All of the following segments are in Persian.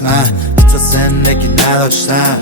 برات من تو زندگی نداشتم،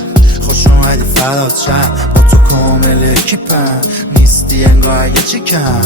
خوش اومدی فدات شم، با تو کامل اکیپم، نیستی انگار یه چیکم،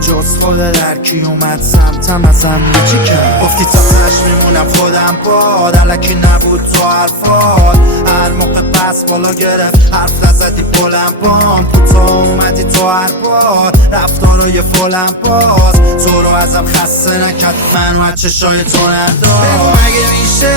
جز خود در کی اومد سمتم ازم یه چیکم. گفتی تا تش میمونم خودم باد، علکی نبود تو حرفات، هر موقع بس بالا گرفت حرف نزدی بلند بام، کوتاه اومدی تو هر بار رفتارای فلم باز، تو رو ازم خسته نکرد منو از چشای تو ندار. بگو مگه میشه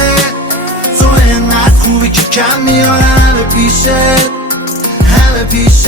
تو اینقدر خوبی که کم میارم همه پیشت، همه پیشت.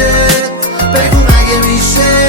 بگو مگه میشه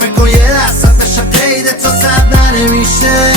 فکر کن یه لحظت بشه قید تو صد نمیشه،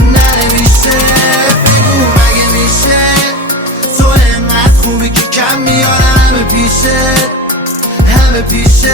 نمیشه. بگو مگه میشه تو اینقدر خوبی که کم میارم همه پیشت، همه پیشت.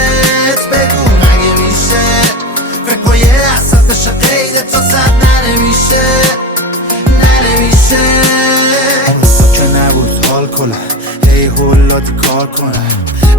بگو مگه میشه فکر کن یه لحظت بشه قید تو صد نمیشه، نمیشه. که نبود حال کنم هی هولادی کار کنم،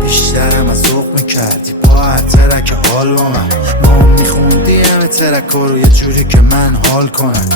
بیشترم از ذوق میکردی با هر ترک حال با من، ما میخوندی همه ترک رو یه جوری که من حال کنم،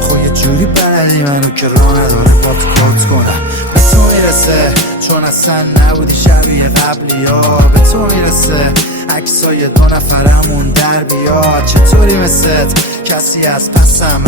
خب یه جوری بلدی منو که راه نداره با تو کات کنم. به تو میرسه چون اصلا نبودی شبیه قبلی ها، به تو میرسه عکسای دو نفرمون در بیاد، چطوری مثلت کسی از پسم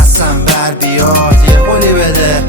بر بیاد، یه قولی بده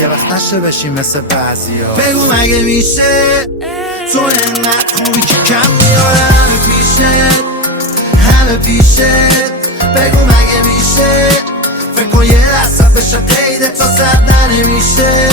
یه وقت نشه بشی مثل بعضیا. بگو مگه میشه تو اینقدر خوبی که کم میارم همه پیشت، همه پیشت. بگو مگه میشه فکر کن یه لحظت بشه قید تو صد نمیشه،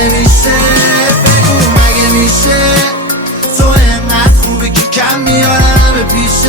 نمیشه. بگو مگه میشه تو اینقدر خوبی که کم میارم همه پیشت،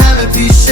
همه پیشت.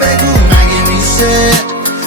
بگو مگه میشه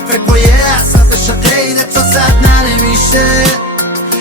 فکر کن یه لحظت بشه قید تو صد نمیشه،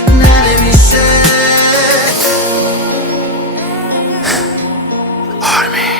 نمیشه. آرمی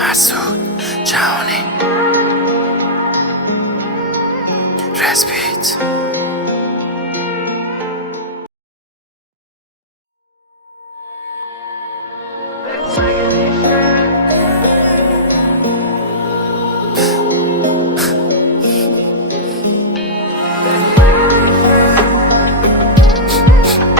مسعود جهانی رزبیت.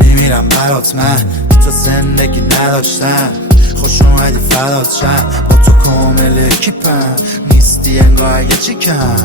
میمیرم برات من تو زندگی نداشتم، خوش اومدی فدات شم، با تو کامل اکیپم، نیستی انگار یه چیکم،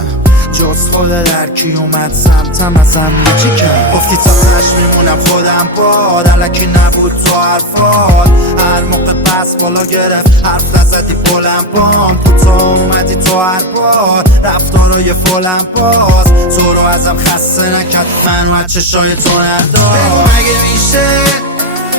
جز خود در کی اومد سمتم ازم یه چیکم. گفتی تا تش میمونم خودم باد، علکی نبود تو حرفات، هر موقع بس بالا گرفت حرف نزدی بلند بام، کوتاه اومدی تو هر بار رفتارای فلم باز، تو رو ازم خسته نکرد منو از چشای تو ندار. بگو مگه میشه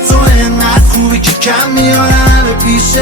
تو اینقدر خوبی که کم میارم همه پیشت،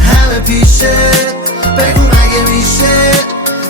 همه پیشت. بگو مگه میشه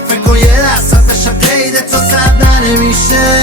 فکر کن یه لحظت بشه قید تو صد نمیشه،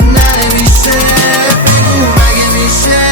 نمیشه. بگو مگه میشه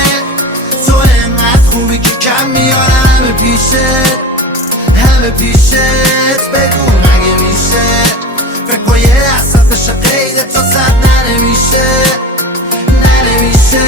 تو اینقدر خوبی که کم میارم همه پیشت، همه پیشت. بگو مگه میشه فکر کن یه لحظت بشه قید تو صد نمیشه، نمیشه.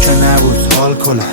که نبود حال کنم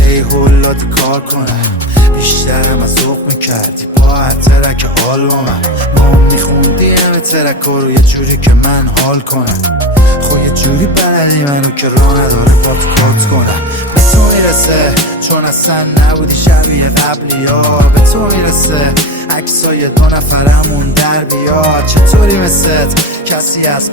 هی هولادی کار کنم، بیشترم از ذوق میکردی با هر ترک حال با من، ما میخوندی همه ترک رو یه جوری که من حال کنم، خب یه جوری بلدی منو که راه نداره با تو کات کنم. به تو میرسه چون اصلا نبودی شبیه قبلی ها، به تو میرسه عکسای دو نفرمون در بیاد، چطوری مثلت کسی از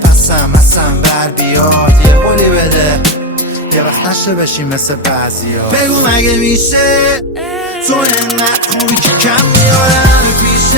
پسم بر بیاد، یه قولی بده یه وقت نشه بشی مثل بعضیا. بگو مگه میشه تو اینقدر خوبی که کم میارم همه پیشت،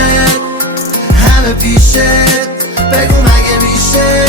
همه پیشت. بگو مگه میشه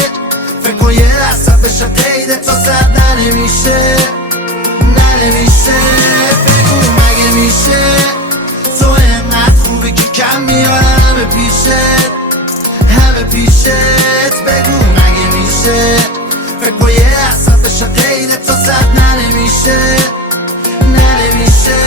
فکر کن یه لحظت بشه قید تو صد نمیشه، نمیشه. بگو مگه میشه تو اینقدر خوبی که کم میارم همه پیشت، همه پیشت. بگو مگه میشه فکر کن یه لحظت بشه قید تو صد نمیشه، نمیشه.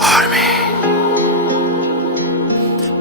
آرمی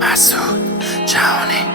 مسعود جهانی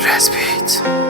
رزبیت.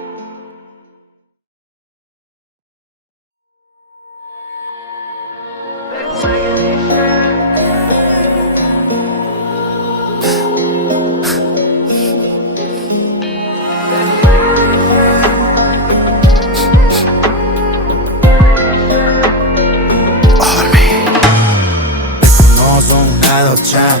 جمع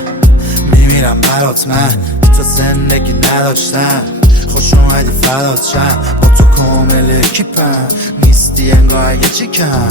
میمیرم برات من تو زندگی نداشتم خوش اومدی فدات شم با تو کامل اکیپم نیستی انگار یه چیکم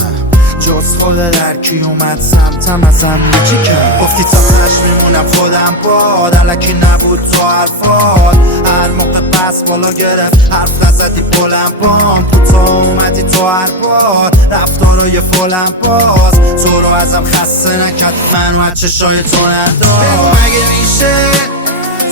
جز خود درکی اومد سمتم ازم یه چیکم گفتی تا میمونم خودم باد الکی نبود تو حرفات هر موقع بس بالا گرفت حرف نزدی بلند بام کوتاه اومدی تو هر بار رفتارای فلم باز تو رو ازم خسته نکرد منو از چشای تو ندار بگو مگه میشه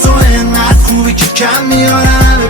تو اینقدر خوبی که کم میارم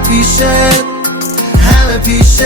همه پیشت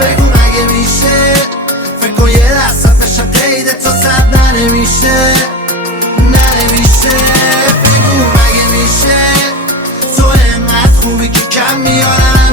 بگو مگه میشه فکر کن یه لحظت بشم قید تو صد نمیشه بگو مگه میشه تو اینقدر خوبی که کم میارم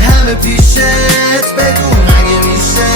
همه پیشت بگو مگه میشه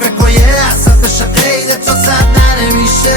فکر کن یه لحظت بشم قید تو صد نمیشه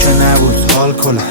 که نبود حال کنم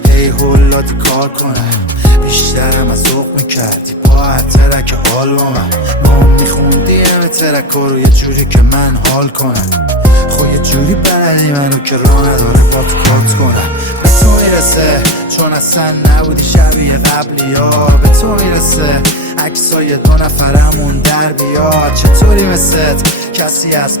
هی هولاتی کار کنم بیشترم از ذوق میکردی با هر ترک حال با من ما میخوندی همه ترک رو یه جوری که من حال کنم خب یه جوری بلدی منو که راه نداره با تو کات کنم به تو میرسه چون اصلا نبودی شبیه قبلی ها به تو میرسه عکسای دو نفرمون در بیاد چطوری مثلت کسی از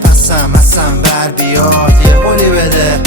پسم بر بیاد یه قولی بده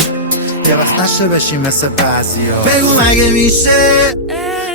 یه وقت نشه بشی مثل بعضیا بگو مگه میشه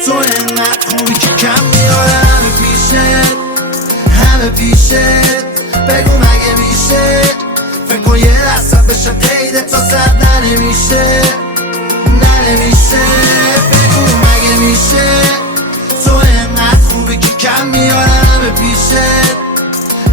تو اینقدر خوبی که کم میارم همه پیشت بگو مگه میشه فکر کن یه لحظت بشه قید تو صد نمیشه بگو مگه میشه تو اینقدر خوبی که کم میارم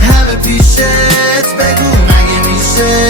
همه پیشت بگو مگه میشه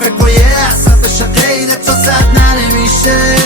فکر کن یه لحظت بشه قید تو صد نمیشه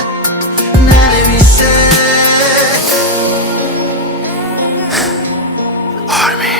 آرمی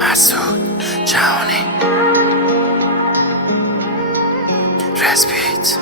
مسعود جهانی رسپیت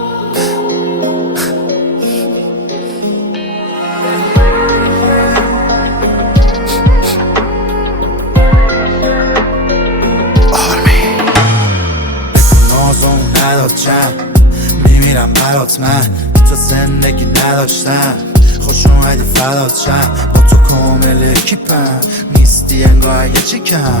میمیرم برات من تو زندگی نداشتم خوش اومدی فدات شم با تو کامل اکیپم نیستی انگار یه چیکم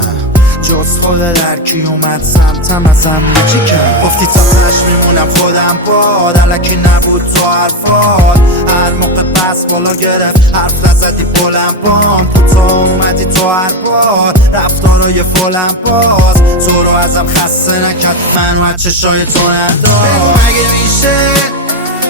جز خود درکی اومد سمتم ازم یه چیکم گفتی تا میمونم خودم باد الکی نبود تو حرفات هر موقع بس بالا گرفت حرف نزدی بلند بام کوتاه اومدی تو هر بار رفتارای فلم باز تو رو ازم خسته نکرد منو از چشای تو ندار بگو مگه میشه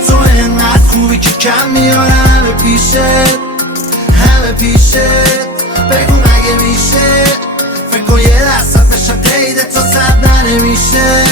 تو اینقدر خوبی که کم میارم همه پیشت بگو مگه میشه فکر کن یه لحظت بشم قید تو صد نمیشه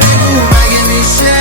بگو مگه میشه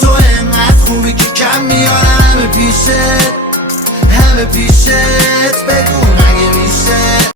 تو اینقدر خوبی که کم میارم همه پیشت بگو